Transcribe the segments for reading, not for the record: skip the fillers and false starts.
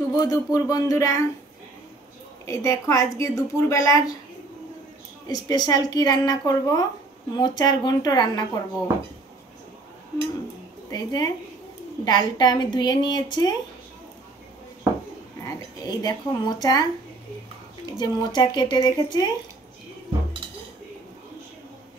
শুভ দুপুর বন্ধুরা। এই দেখো আজকে দুপুর বেলার স্পেশাল কি রান্না করব, মোচার ঘন্ট রান্না করব। এই যে ডালটা আমি ধুয়ে নিয়েছি, আর এই দেখো মোচা, এই যে মোচা কেটে রেখেছি।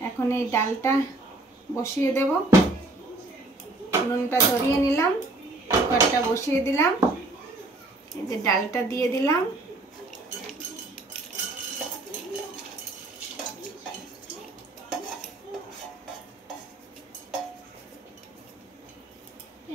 এখন এই ডালটা বসিয়ে দেব। উনুনটা ধরিয়ে নিলাম, কুকারটা বসিয়ে দিলাম, এই যে ডালটা দিয়ে দিলাম।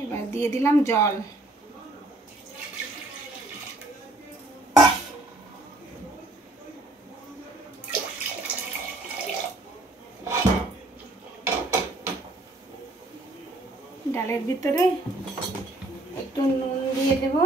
এবার দিয়ে দিলাম জল। ডালের ভিতরে একটু নুন দিয়ে দেব,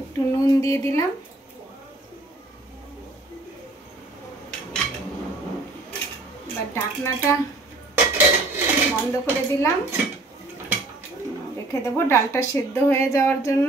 একটু নুন দিয়ে দিলাম। এবার ঢাকনাটা বন্ধ করে দিলাম, রেখে দেবো ডালটা সেদ্ধ হয়ে যাওয়ার জন্য।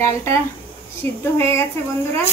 ডালটা সিদ্ধ হয়ে গেছে বন্ধুরা।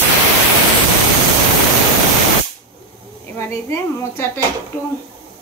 এবার এই যে মোচাটা একটু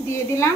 দিয়ে দিলাম,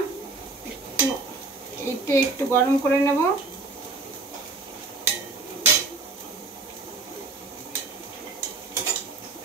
এইটা একটু গরম করে নেব।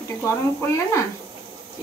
এটা গরম করলে না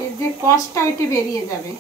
এর যে কষটা ওইটা বেরিয়ে যাবে।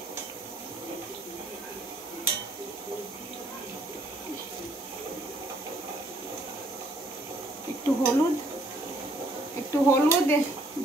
একটু হলুদ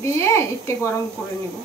দিয়ে একটু গরম করে নেব।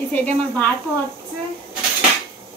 এই সাইডে আমার ভাতও হচ্ছে,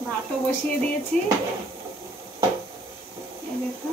ভাতও বসিয়ে দিয়েছি। এই দেখো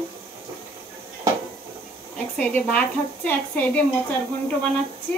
এক সাইডে ভাত হচ্ছে, এক সাইডে মোচার ঘন্ট বানাচ্ছি।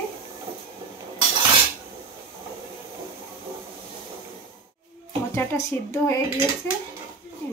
মোচাটা সিদ্ধ হয়ে গিয়েছে,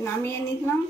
নামিয়ে নিলাম।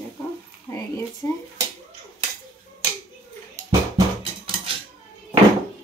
দেখো হয়ে গিয়েছে।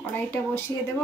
কড়াইটা বসিয়ে দেব।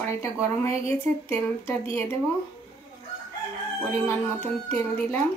কড়াইটা গরম হয়ে গিয়েছে, তেলটা দিয়ে দেব। পরিমাণ মতন তেল দিলাম।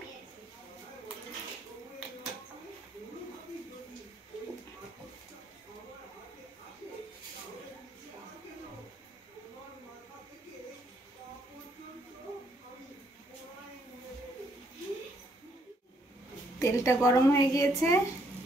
তেলটা গরম হয়ে গিয়েছে,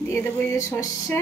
দিয়ে দেবো এই যে সর্ষে,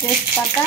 তেজপাতা,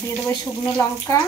দিয়ে দেবো শুকনো লঙ্কা,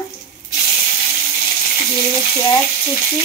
দিয়ে দেবো পেঁয়াজ কুচি,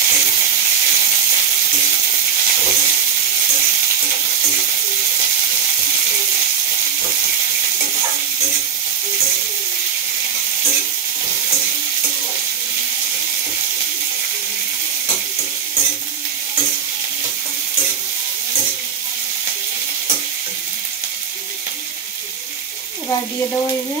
এবার দিয়ে দেবো এই যে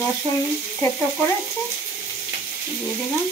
রসুন থেতো করেছে, দিয়ে দিলাম।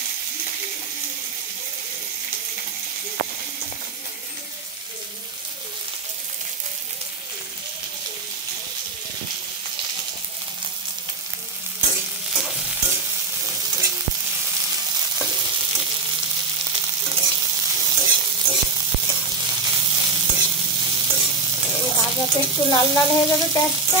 ভাজাতে একটু লাল লাল হয়ে যাবে পেঁয়াজটা,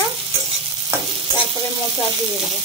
তারপরে মোচা দিয়ে দেবো।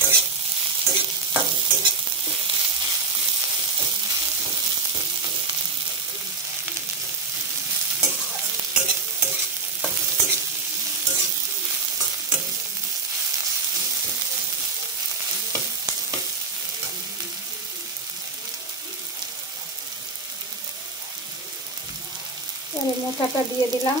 মোচাটা দিয়ে দিলাম।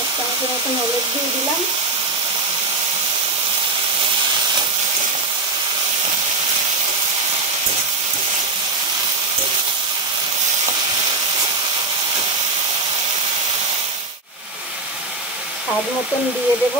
এক চামচের মতন হলুদ দিয়ে দিলাম। স্বাদ মতন দিয়ে দেব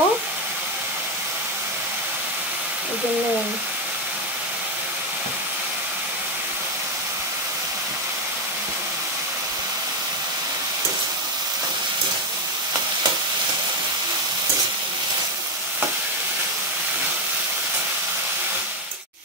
নুন।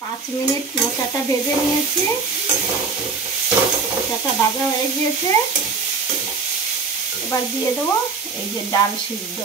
5 মিনিট মোচাটা ভেজে নিয়েছি। মোচাটা ভাজা হয়ে গিয়েছে। এবার দিয়ে দেবো এই যে ডাল সিদ্ধ।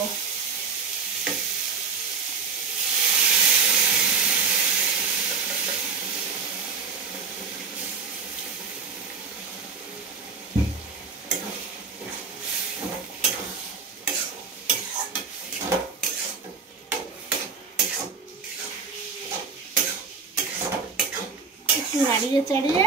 নাড়িয়ে চাড়িয়ে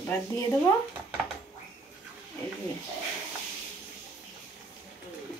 এবার দিয়ে দেবো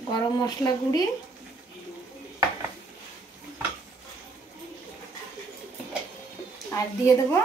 গরম মশলা গুঁড়ি, আর দিয়ে দেবো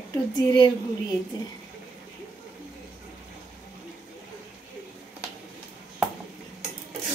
একটু জিরের গুঁড়ি। এই যে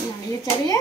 নাড়িয়ে চাড়িয়ে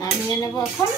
নামিয়ে নেব। এখন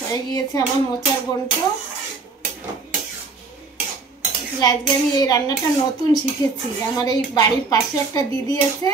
হয়ে গিয়েছে আমার মোচার ঘন্ট। আজকে আমি এই রান্নাটা নতুন শিখেছি। আমার এই বাড়ির পাশে একটা দিদি আছে,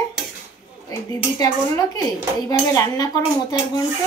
ওই দিদিটা বললো কি এইভাবে রান্না করো মোচার ঘন্ট,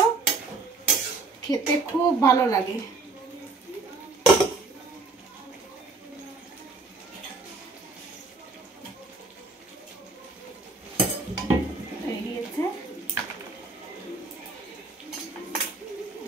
খেতে খুব ভালো লাগে।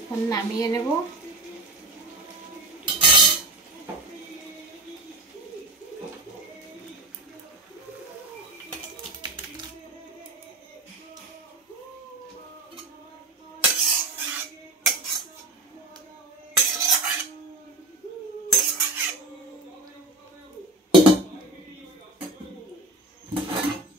এখন নামিয়ে নেব।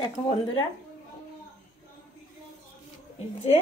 দেখো বন্ধুরা, এই যে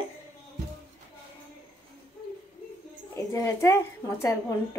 হয়েছে মোচার ঘন্ট।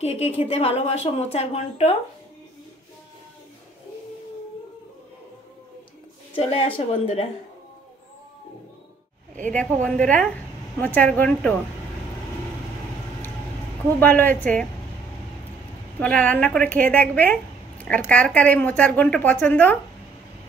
কে কে খেতে ভালোবাসো মোচার ঘন্ট, চলে আসো বন্ধুরা। এই দেখো বন্ধুরা, মোচার ঘন্ট খুব ভালো হয়েছে। তোমরা রান্না করে খেয়ে দেখবে, আর কার কার এই মোচার ঘন্ট পছন্দ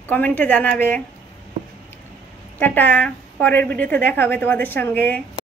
কমেন্টে জানাবে। টাটা, পরের ভিডিওতে দেখা হবে তোমাদের সঙ্গে।